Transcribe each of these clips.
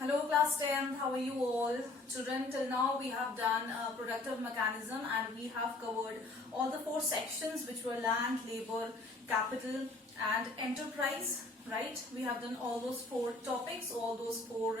Hello class 10th, how are you all? Children, till now we have done productive mechanism and we have covered all the four sections which were land, labor, capital and enterprise, right? We have done all those four topics, all those four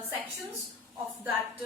sections of that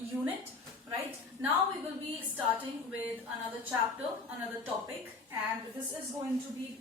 unit, right? Now we will be starting with another chapter, another topic, and this is going to be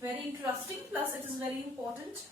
very interesting, plus it is very important,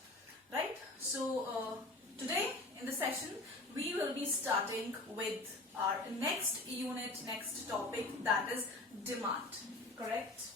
right? So today in the session we will be starting with our next unit, next topic, that is demand, correct?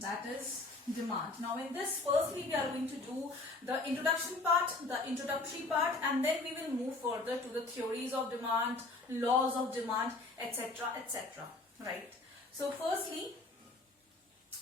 That is demand. Now in this, firstly we are going to do the introduction part, the introductory part, and then we will move further to the theories of demand, laws of demand, etc, etc, right? So firstly,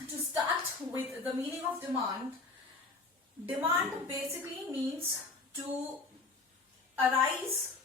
to start with the meaning of demand, demand basically means to arise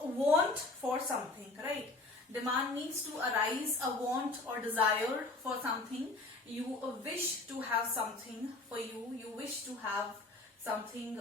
a want for something, right? Demand means to arise a want or desire for something. You wish to have something for you, you wish to have something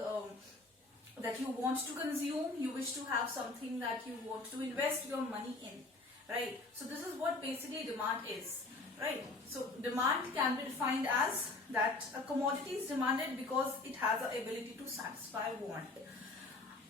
that you want to consume, you wish to have something that you want to invest your money in, right? So this is what basically demand is, right? So demand can be defined as that a commodity is demanded because it has the ability to satisfy want.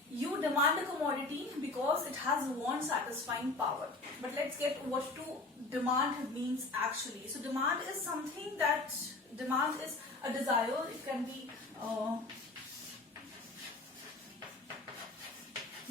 You demand a commodity because it has want satisfying power. But let's get what to demand means actually. So demand is something that, demand is a desire. It can be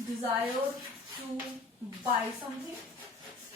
desire to buy something,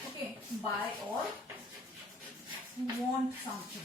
okay, buy or want something.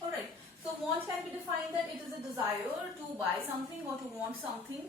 Alright, so want can be defined that it is a desire to buy something or to want something,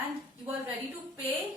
and you are ready to pay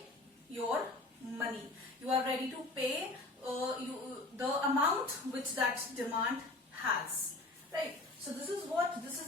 your money. You are ready to pay the amount which that demand has, right? So this is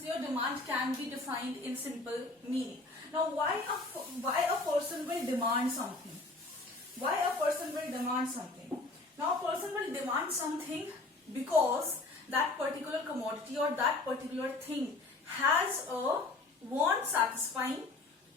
your demand can be defined in simple meaning. Now why a person will demand something? Why a person will demand something? Now a person will demand something because that particular commodity or that particular thing has a want satisfying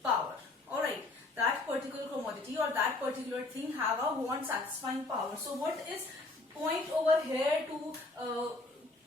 power. Alright, that particular commodity or that particular thing have a want satisfying power. So what is point over here to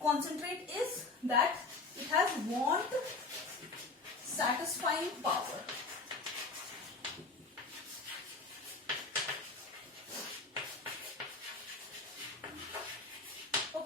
concentrate is that it has want satisfying power.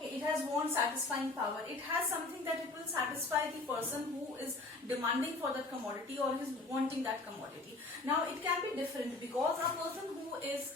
It has want satisfying power. It has something that it will satisfy the person who is demanding for that commodity or is wanting that commodity. Now it can be different because a person who is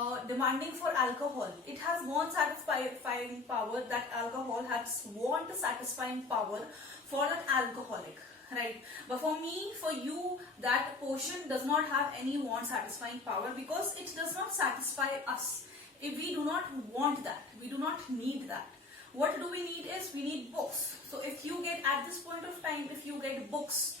demanding for alcohol, it has want satisfying power. That alcohol has want satisfying power for that alcoholic, right? But for me, for you, that portion does not have any want satisfying power because it does not satisfy us. If we do not want that, we do not need that. What do we need is, we need books. So if you get, at this point of time, if you get books,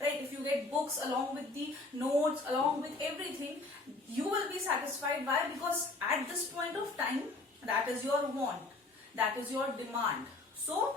right, if you get books along with the notes, along with everything, you will be satisfied. Why? Because at this point of time, that is your want, that is your demand. So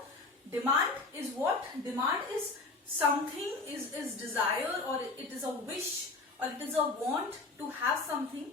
demand is what? Demand is something, is desire, or it is a wish, or it is a want to have something,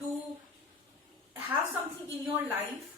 to have something in your life,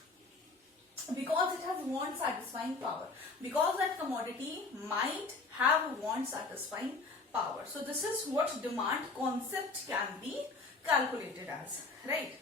because it has want satisfying power, because that commodity might have want satisfying power. So this is what demand concept can be calculated as, right?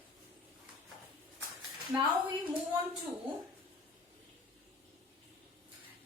Now we move on to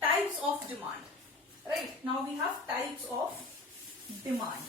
types of demand, right? Now we have types of demand.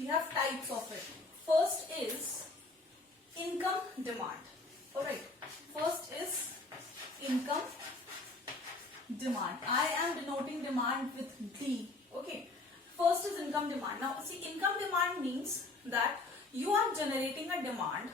We have types of it. First is income demand. Alright, first is income demand. I am denoting demand with D. Okay, first is income demand. Now see, income demand means that you are generating a demand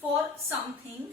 for something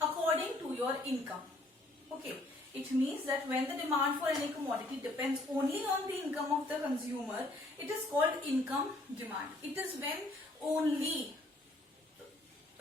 according to your income. Okay, It means that when the demand for any commodity depends only on the income of the consumer, it is called income demand. It is when only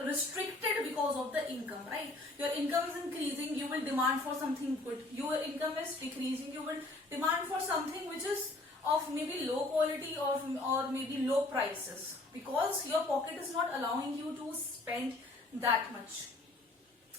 restricted because of the income, right? Your income is increasing, you will demand for something good. Your income is decreasing, you will demand for something which is of maybe low quality or maybe low prices, because your pocket is not allowing you to spend that much.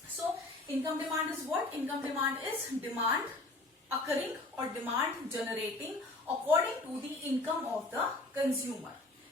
So income demand is what? Income demand is demand occurring or demand generating according to the income of the consumer.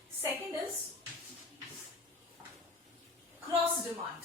Second is cross demand.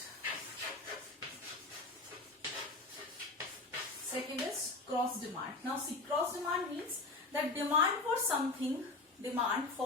Second is cross demand. Now see, cross demand means that demand for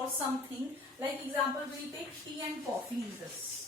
something, like example, we'll take tea and coffee in this.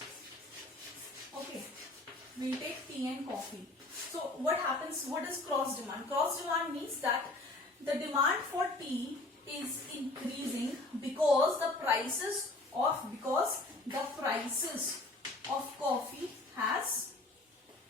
Okay, we'll take tea and coffee. So what happens? What is cross demand? Cross demand means that the demand for tea is increasing because the prices of coffee has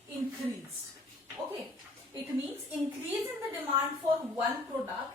increased. Okay, it means increase in the demand for one product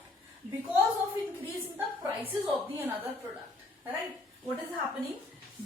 because of increase in the prices of the another product, right? What is happening?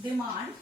Demand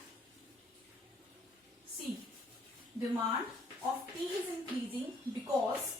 of tea is increasing because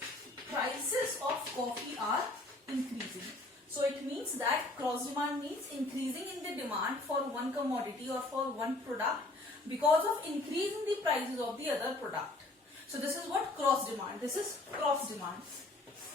prices of coffee are increasing. So it means that cross demand means increasing in the demand for one commodity or for one product because of increasing the prices of the other product. So this is what cross demand. This is cross demand.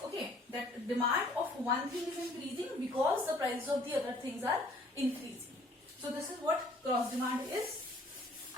Okay, that demand of one thing is increasing because the prices of the other things are increasing. So this is what cross demand is.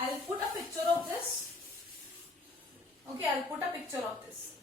I'll put a picture of this. Okay, I'll put a picture of this.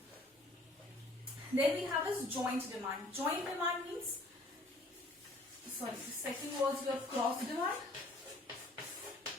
Then we have this joint demand. Joint demand means, second was your cross demand.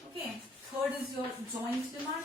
Okay, third is your joint demand.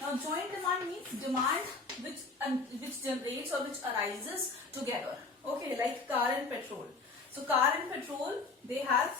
Now joint demand means demand which generates or which arises together. Okay, like car and petrol. So car and petrol, they have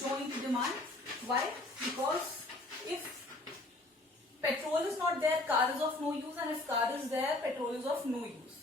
joint demand. Why? Because if petrol is not there, car is of no use, and if car is there, petrol is of no use.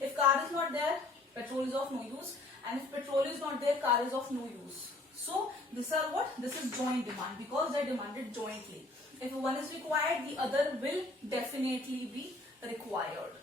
If car is not there, petrol is of no use, and if petrol is not there, car is of no use. So these are what? This is joint demand because they are demanded jointly. If one is required, the other will definitely be required.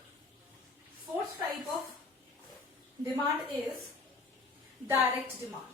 Fourth type of demand is direct demand.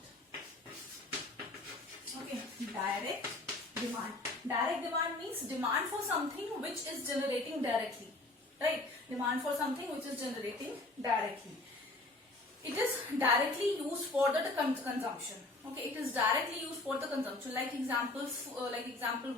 Okay, direct demand. Direct demand means demand for something which is generating directly. Right? Demand for something which is generating directly. It is directly used for the consumption. Okay, it is directly used for the consumption. Like example,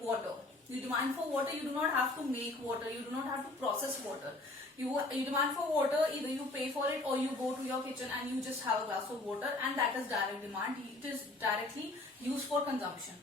water. You demand for water, you do not have to make water, you do not have to process water. You demand for water, either you pay for it or you go to your kitchen and you just have a glass of water, and that is direct demand. It is directly used for consumption.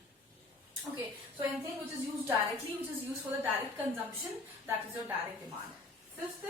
Okay, so anything which is used directly, which is used for the direct consumption, that is your direct demand. Fifth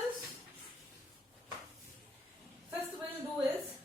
we'll do is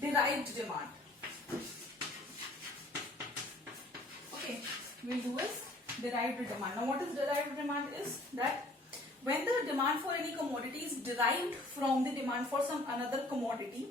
derived demand. Okay, we'll do is derived demand. Now what is derived demand is that when the demand for any commodity is derived from the demand for some another commodity,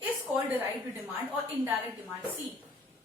is called derived demand or indirect demand. See,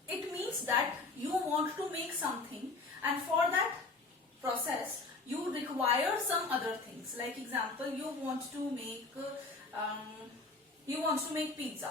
it means that you want to make something, and for that process you require some other things. Like example, you want to make pizza.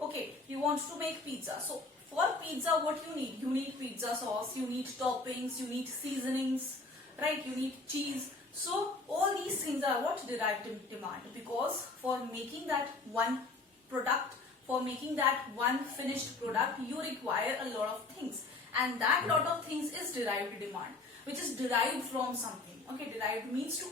Okay, you want to make pizza. So for pizza, what you need? You need pizza sauce, you need toppings, you need seasonings, right? You need cheese. So all these things are what? Derived demand, because for making that one product, for making that one finished product, you require a lot of things, and that lot of things is derived demand, which is derived from something. Okay, derived means to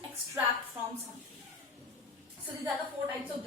extract from something. So these are the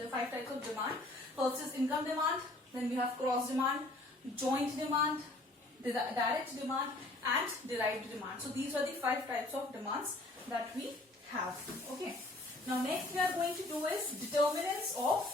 five types of demand. First is income demand, then we have cross demand, joint demand, direct demand, and derived demand. So these are the 5 types of demands that we have. Okay. Now next we are going to do is determinants of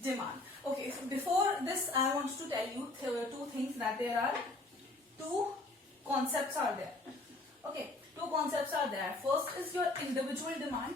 demand. Okay, so before this I want to tell you 2 things, that there are 2 concepts are there. Okay, Two concepts are there. First is your individual demand.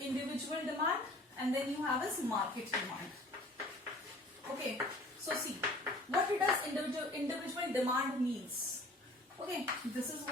Individual demand, and then you have is market demand. Okay, so see what it does. Individual demand means. Okay, this is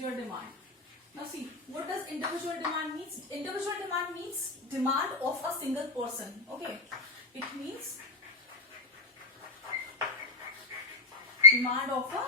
your demand. Now see, what does individual demand means? Individual demand means demand of a single person. Okay, it means demand of a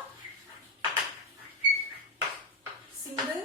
single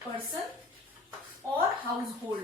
person or household.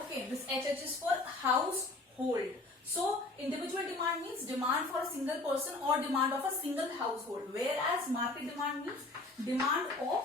Okay, this HH is for household. So individual demand means demand for a single person or demand of a single household, whereas market demand means demand of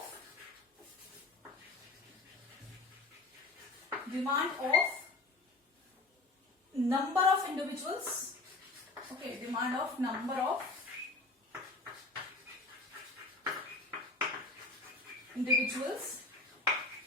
number of individuals. Okay, demand of number of individuals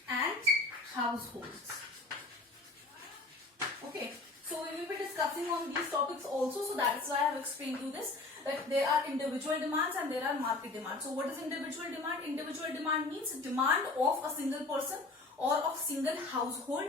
and households. Okay, so we will be discussing on these topics also, so that is why I have explained you this, that there are individual demands and there are market demands. So what is individual demand? Individual demand means demand of a single person or of single household,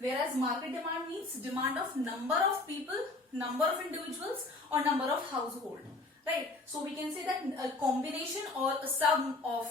whereas market demand means demand of number of people, number of individuals or number of household, right? So we can say that a combination or a sum of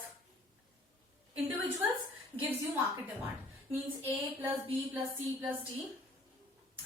individuals gives you market demand, means A plus B plus C plus D,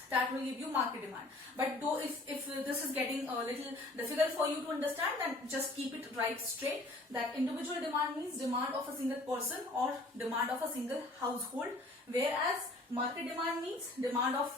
that will give you market demand. But though if this is getting a little difficult for you to understand, then just keep it right straight, that individual demand means demand of a single person or demand of a single household, whereas market demand means demand of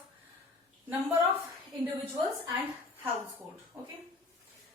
number of individuals and household. Okay,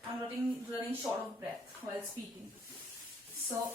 I'm running short of breath while speaking. So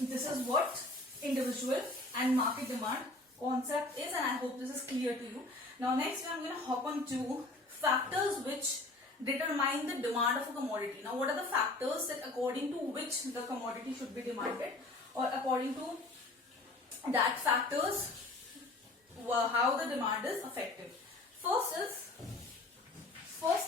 this is what individual and market demand concept is, and I hope this is clear to you. Now next I'm going to hop on to factors which determine the demand of a commodity. Now what are the factors that according to which the commodity should be demanded, or according to that factors how the demand is affected. First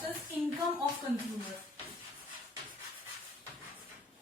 is income of consumer.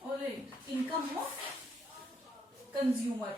Alright, income of consumer.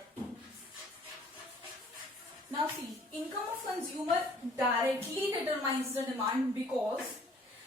Now see, income of consumer directly determines the demand, because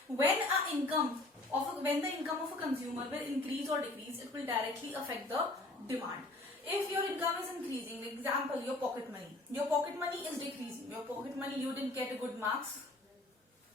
when the income of a consumer will increase or decrease, it will directly affect the demand. If your income is increasing, for example, your pocket money is decreasing. Your pocket money, you didn't get a good marks.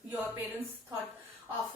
Your parents thought of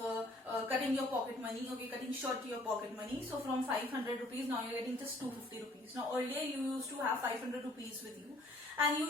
cutting your pocket money, okay, cutting short your pocket money. So from 500 rupees, now you're getting just 250 rupees. Now earlier you used to have 500 rupees with you, and you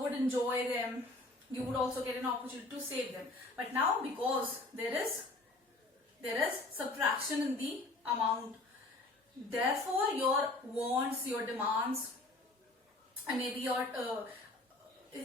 would enjoy them. You would also get an opportunity to save them. But now, because there is subtraction in the amount, therefore your wants, your demands, and maybe your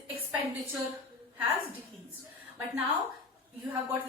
expenditure has decreased. But now you have got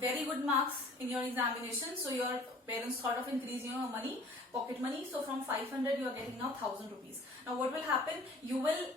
very good marks in your examination, so your parents thought of increasing your money, pocket money. So from 500 you are getting now 1000 rupees. Now what will happen? You will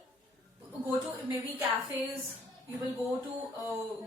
go to maybe cafes, you will go to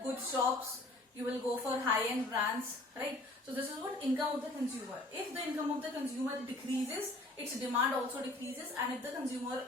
good shops, you will go for high-end brands, right? So this is what income of the consumer. If the income of the consumer decreases, its demand also decreases, and if the consumer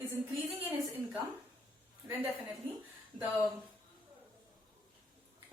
is increasing in his income, then definitely the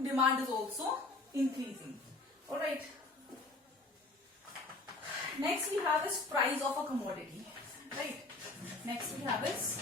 demand is also increasing. Alright. Next we have is price of a commodity. Right. Next we have is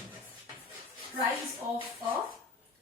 price of a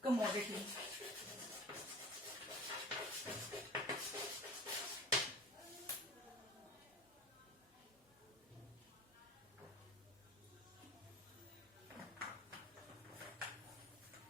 commodity.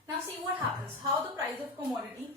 Now see what happens, how the price of commodity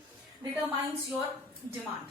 determines your demand.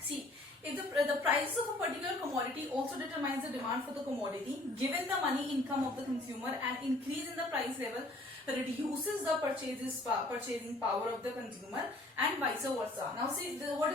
See, if the price of a particular commodity also determines the demand for the commodity, given the money income of the consumer, and increase in the price level reduces the purchasing power of the consumer, and vice versa. Now see, what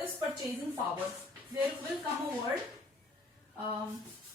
is purchasing power? There will come a word,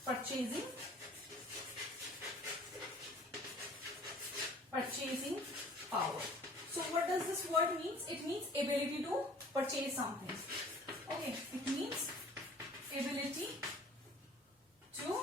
purchasing power. So what does this word means? It means ability to purchase something. Okay, it means ability to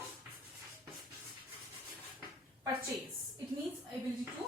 purchase. It means ability to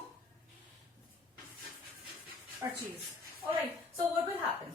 purchase. Alright, so what will happen?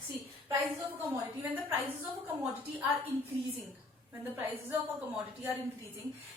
See, prices of a commodity, when the prices of a commodity are increasing,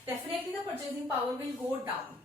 definitely the purchasing power will go down.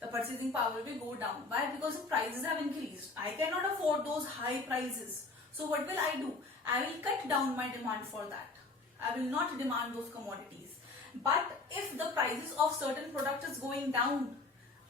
The purchasing power will go down. Why? Because the prices have increased. I cannot afford those high prices. So what will I do? I will cut down my demand for that. I will not demand those commodities. But if the prices of certain product is going down,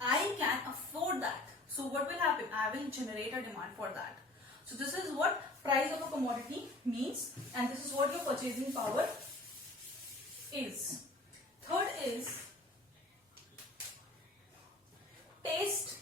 I can afford that. So what will happen? I will generate a demand for that. So this is what price of a commodity means, and this is what your purchasing power is. Third is taste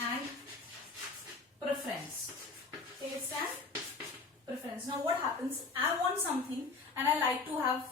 and preference. Taste and preference. Now what happens? I want something and I like to have,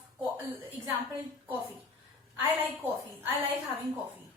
example, coffee. I like coffee. I like having coffee.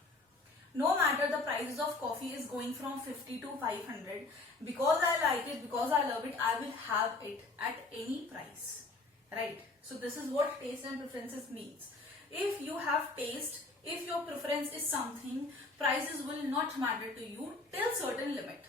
No matter the prices of coffee is going from 50 to 500, because I like it, because I love it, I will have it at any price. Right? So this is what taste and preferences means. If you have taste, if your preference is something, prices will not matter to you till certain limit.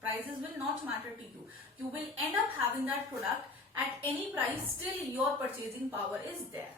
Prices will not matter to you. You will end up having that product at any price, still your purchasing power is there.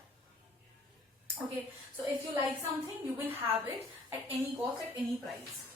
Okay, so if you like something, you will have it at any cost, at any price.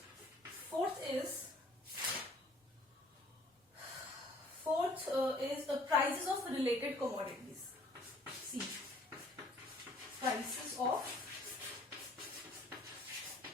Fourth is the prices of related commodities. See, prices of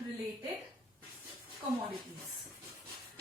related commodities.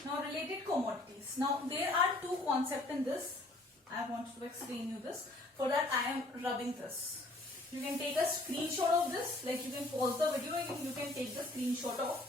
Now, related commodities. Now, there are two concepts in this. I want to explain you this. For that, I am rubbing this. You can take a screenshot of this, like you can pause the video and you can take the screenshot of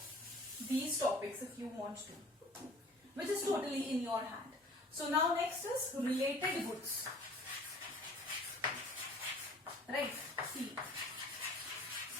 these topics if you want to, which is totally in your hand. So now next is related goods. Right, see,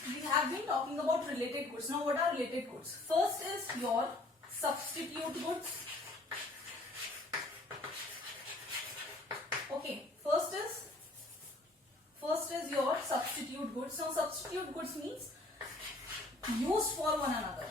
we have been talking about related goods. Now what are related goods? First is your substitute goods. Okay, first is your substitute goods. Now substitute goods means used for one another,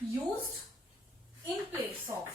used in place of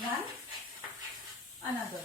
one another.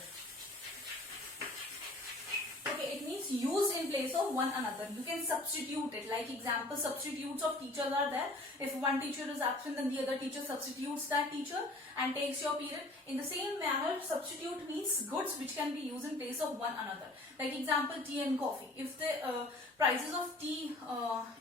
Okay, it means used in place of one another. You can substitute it. Like example, substitutes of teachers are there. If one teacher is absent, then the other teacher substitutes that teacher and takes your period. In the same manner, substitute means goods which can be used in place of one another. Like example, tea and coffee. If the prices of tea,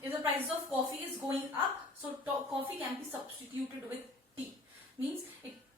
if the prices of coffee is going up, so coffee can be substituted with tea. Means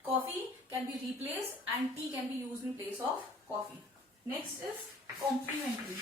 coffee can be replaced and tea can be used in place of coffee. Next is complementary.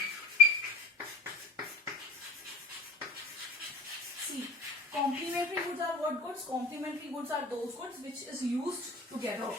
See, complementary goods are what goods? Complementary goods are those goods which is used together.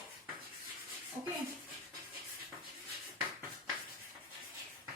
Okay.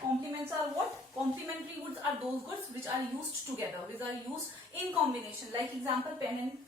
Complements are what? Complementary goods are those goods which are used together, which are used in combination. Like example, pen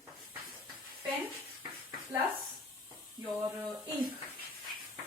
plus your ink.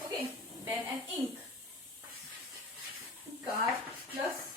Okay, pen and ink. Car plus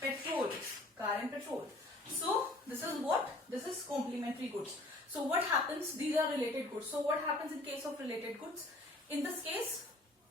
petrol, car and petrol. So this is what? This is complementary goods. So what happens? These are related goods. So what happens in case of related goods? In this case,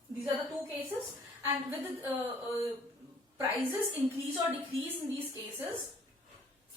these are the two cases, and with the prices increase or decrease in these cases,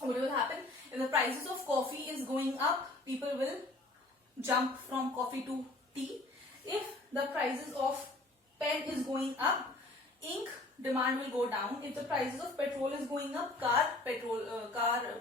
what will happen? If the prices of coffee is going up, people will jump from coffee to tea. If the prices of pen is going up, ink demand will go down. If the prices of petrol is going up, car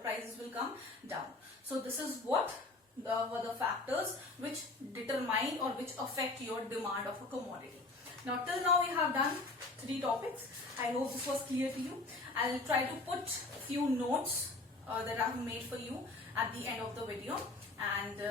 prices will come down. So this is what were the factors which determine or which affect your demand of a commodity. Now till now we have done 3 topics. I hope this was clear to you. I'll try to put a few notes that I have made for you at the end of the video, and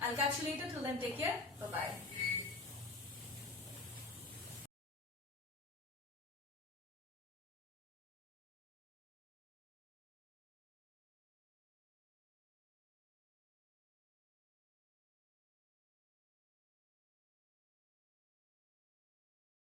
I'll catch you later. Till then, take care. Bye bye.